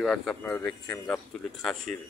Viewers আপনারা দেখছেন গাবতলী খাসির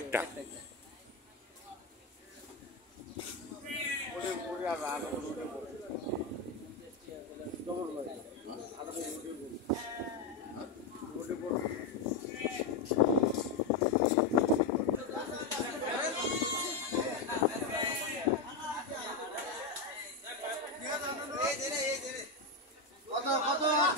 একটা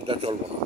এটা চলবো না।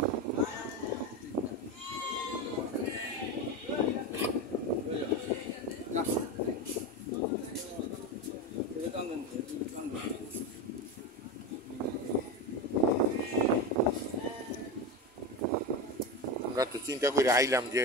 আমরা তো চিন্তা করে আইলাম যে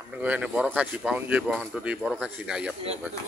আপনার ওখানে বড় খাসি পাউন যে বহন তো এই বড় খাসি নাই আপনার কাছে।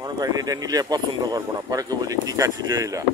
মনে করেন এটা নিলে পছন্দ করবো না, পরে কেউ বলছে কি খাসি লয়ে এলাম।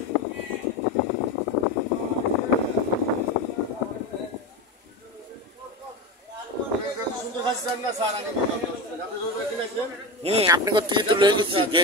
আপনি কোথা থেকে তো লয়ে গেছি যে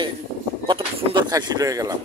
কত সুন্দর খাসি লয়ে গেলাম।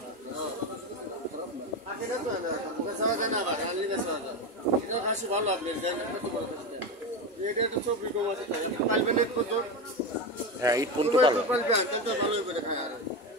হ্যাঁ ঈদ পর্যন্ত ভালো।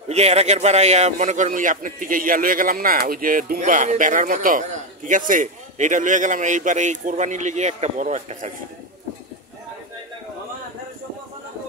ওই যে এর আগের বার মনে করেন ওই আপনার থেকে ইয়া লয়ে গেলাম না, ওই যে ডুম্বা বেড়ার মতো, ঠিক আছে এইটা লয়ে গেলাম। এইবার এই কোরবানির লেগে একটা বড় একটা খাসি।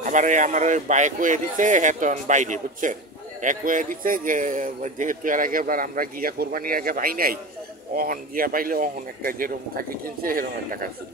আবার আমার ওই বাইক হয়ে দিচ্ছে হেতন বাইরে, বুঝছেন, এক হয়ে দিচ্ছে যে যেহেতু এর আগের বার আমরা গিয়া কোরবানির আগে ভাই নাই, অহন গিয়া পাইলে অহন একটা যেরকম খাসি কিনছে সেরকম একটা খাসি,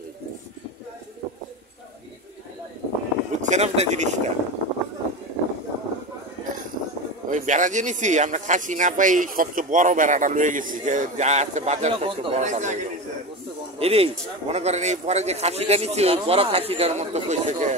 বুঝছেন আপনার জিনিসটা। ওই বেড়া জেনেছি আমরা খাসি না পাই, সবচেয়ে বড় বেড়াটা লয়ে গেছি, যে যা আছে বাজার সবচেয়ে বড়টা লয়ে গেছি। এই মনে করেন এই পরে যে খাসিটা নিচ্ছি ওই বড় খাসিটার মতো কইছে যে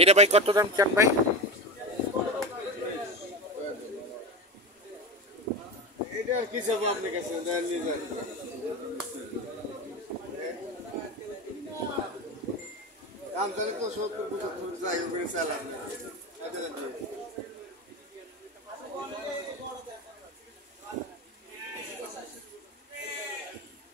এটা ভাই কত দাম চান ভাই?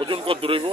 ওজন কত রইব?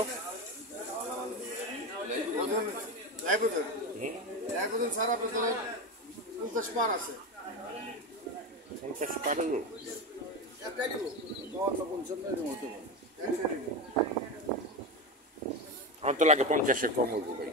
সারা 50 পার আছে। 50 পার হইব? আমার তো লাগে 50-এর কম হইব ভাই।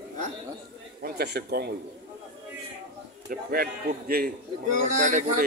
50-এর কম হইব। পেট ফুট যে পেটে ফুটে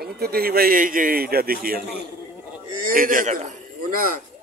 আমি তো দেখি ভাই, এই যে এইটা দেখি আমি এই জায়গাটা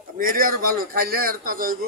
আপনি এর আরো ভালো খাইলে আর তাজা হইব।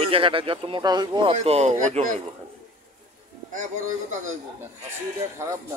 ওই জায়গাটা যত মোটা হইব অত ওজন হইব। হ্যাঁ বড় হইব, তাজা হইব। খাসিটা খারাপ না,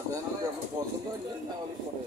পছন্দ হইলে না হলে পরে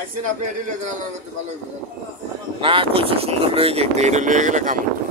আইছেন আপনি এর লয়ে গেলে ভালো হইব না, কইছে সুন্দর লয়ে যেতে, এটা লয়ে গেলে কাম হইতো।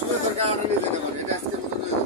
সুন্দর কারণে নিয়ে যেতে পারে, এটা আজকে মতো লয়ে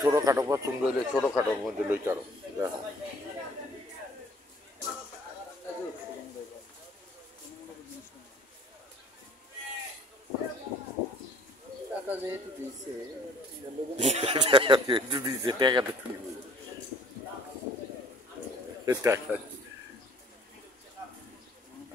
ছোটখাটো পছন্দ হইলে ছোটখাটোর মধ্যে লইতে আরো দেখো।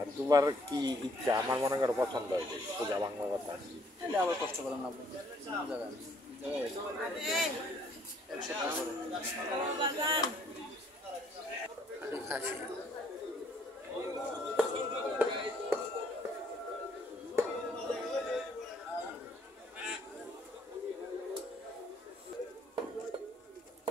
আর তোমার কি ইচ্ছা? আমার মনে করো পছন্দ হয়েছে সোজা বাংলা কথা। আবার কষ্ট করেন না খাসি।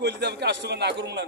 কইলে আমি কাস্টমার না করুম না।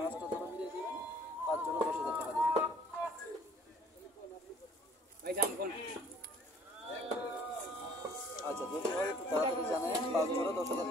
আচ্ছা যদি হয় একটু তাড়াতাড়ি জানাই 5 করে 10,000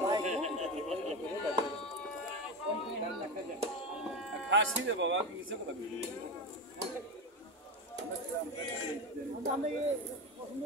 টাকা খাসি রে বাবা কিছু কথা বলি আমরা পছন্দ